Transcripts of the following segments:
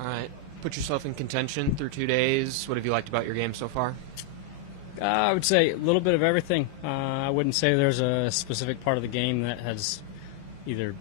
All right. Put yourself in contention through 2 days. What have you liked about your game so far? I would say a little bit of everything. I wouldn't say there's a specific part of the game that has either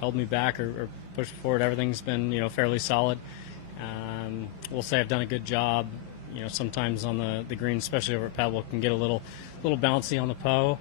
held me back or pushed forward. Everything's been, fairly solid. We'll say I've done a good job. Sometimes on the green, especially over at Pebble, can get a little bouncy on the Poe.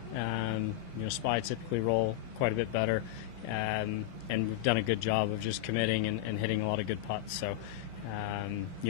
Spy typically roll quite a bit better. And we've done a good job of just committing and hitting a lot of good putts. So,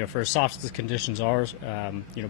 for as soft as the conditions are,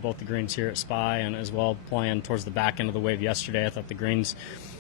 both the greens here at Spy and as well playing towards the back end of the wave yesterday, I thought the greens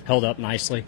held up nicely.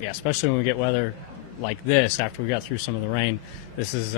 Especially when we get weather like this after we got through some of the rain. This is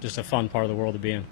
just a fun part of the world to be in.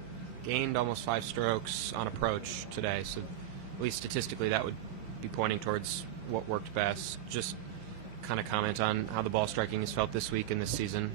Gained almost 5 strokes on approach today, so at least statistically that would be pointing towards what worked best. Just kind of comment on how the ball striking has felt this week and this season.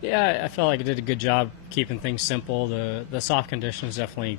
Yeah, I felt like I did a good job keeping things simple. The soft conditions definitely,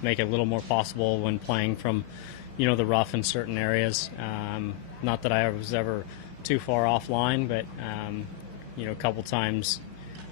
make it a little more possible when playing from, the rough in certain areas. Not that I was ever too far offline, but, a couple times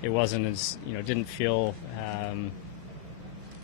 it wasn't as, didn't feel,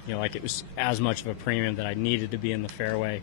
like it was as much of a premium that I needed to be in the fairway,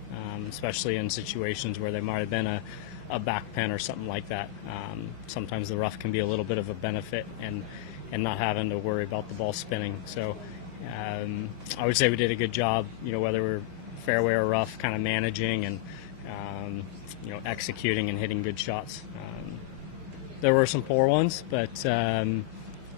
especially in situations where there might have been a back pen or something like that. Sometimes the rough can be a little bit of a benefit and not having to worry about the ball spinning. So I would say we did a good job, whether we're fairway or rough, kind of managing and, executing and hitting good shots. There were some poor ones, but the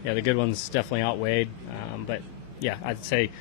good ones definitely outweighed. But yeah, I'd say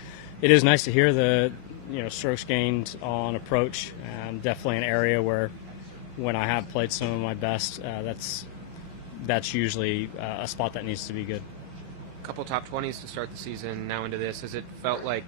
it is nice to hear the, strokes gained on approach. Definitely an area where when I have played some of my best, that's usually a spot that needs to be good. A couple top 20s to start the season, now into this. Has it felt like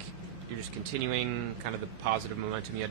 you're just continuing kind of the positive momentum you had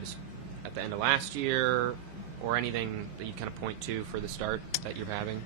at the end of last year, or anything that you kind of point to for the start that you're having?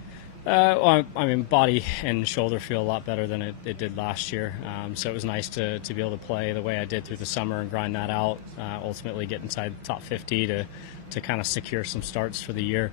Body and shoulder feel a lot better than it did last year. So it was nice to be able to play the way I did through the summer and grind that out, ultimately get inside the top 50 to kind of secure some starts for the year.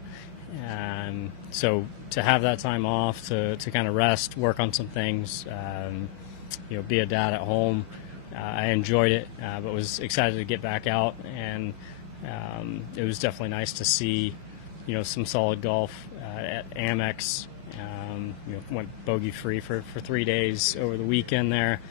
So to have that time off, to kind of rest, work on some things, be a dad at home, I enjoyed it, but was excited to get back out. And it was definitely nice to see, some solid golf at AmEx. Went bogey-free for 3 days over the weekend there.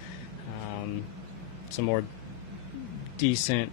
Some more decent,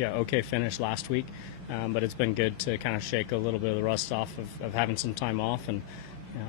okay finish last week. But it's been good to kind of shake a little bit of the rust off of having some time off and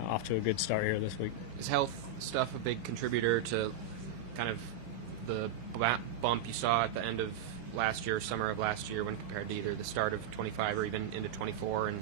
off to a good start here this week. Is health stuff a big contributor to kind of the bump you saw at the end of last year, summer of last year, when compared to either the start of 25 or even into 24, and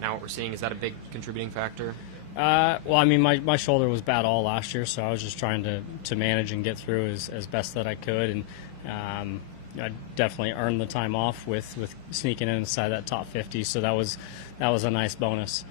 now what we're seeing? Is that a big contributing factor? My shoulder was bad all last year, so I was just trying to manage and get through as best that I could, and I definitely earned the time off with sneaking inside that top 50, so that was a nice bonus.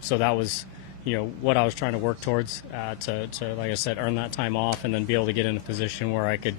So that was what I was trying to work towards, to like I said, earn that time off and then be able to get in a position where I could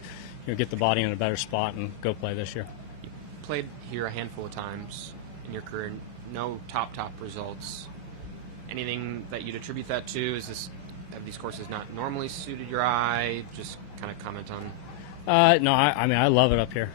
get the body in a better spot and go play this year. You played here a handful of times in your career, no top results. Anything that you'd attribute that to? Have these courses not normally suited your eye? Just kind of comment on. No, I love it up here,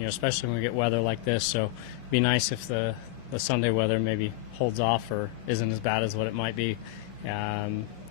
especially when we get weather like this. So it'd be nice if the Sunday weather maybe holds off or isn't as bad as what it might be.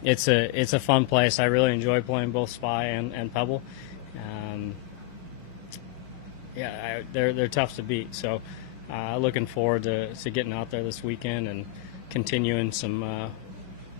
It's a fun place. I really enjoy playing both Spy and Pebble. They're tough to beat. So looking forward to getting out there this weekend and continuing some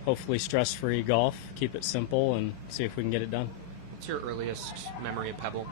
hopefully stress-free golf. Keep it simple and see if we can get it done. What's your earliest memory of Pebble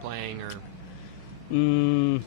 playing, or did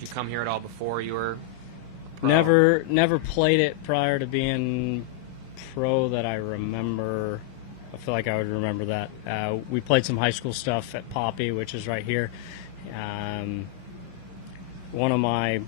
you come here at all before you were a pro? Never played it prior to being pro that I remember. I feel like I would remember that. We played some high school stuff at Poppy, which is right here. One of my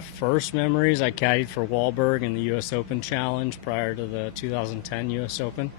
first memories, I caddied for Wahlberg in the U.S. Open Challenge prior to the 2010 U.S. Open.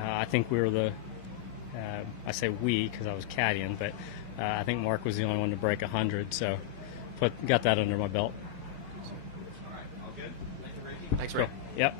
I think we were I say we because I was caddying, but I think Mark was the only one to break 100, so got that under my belt. All right, all good. Thank you, Rickie. Thanks, Rick. Yep.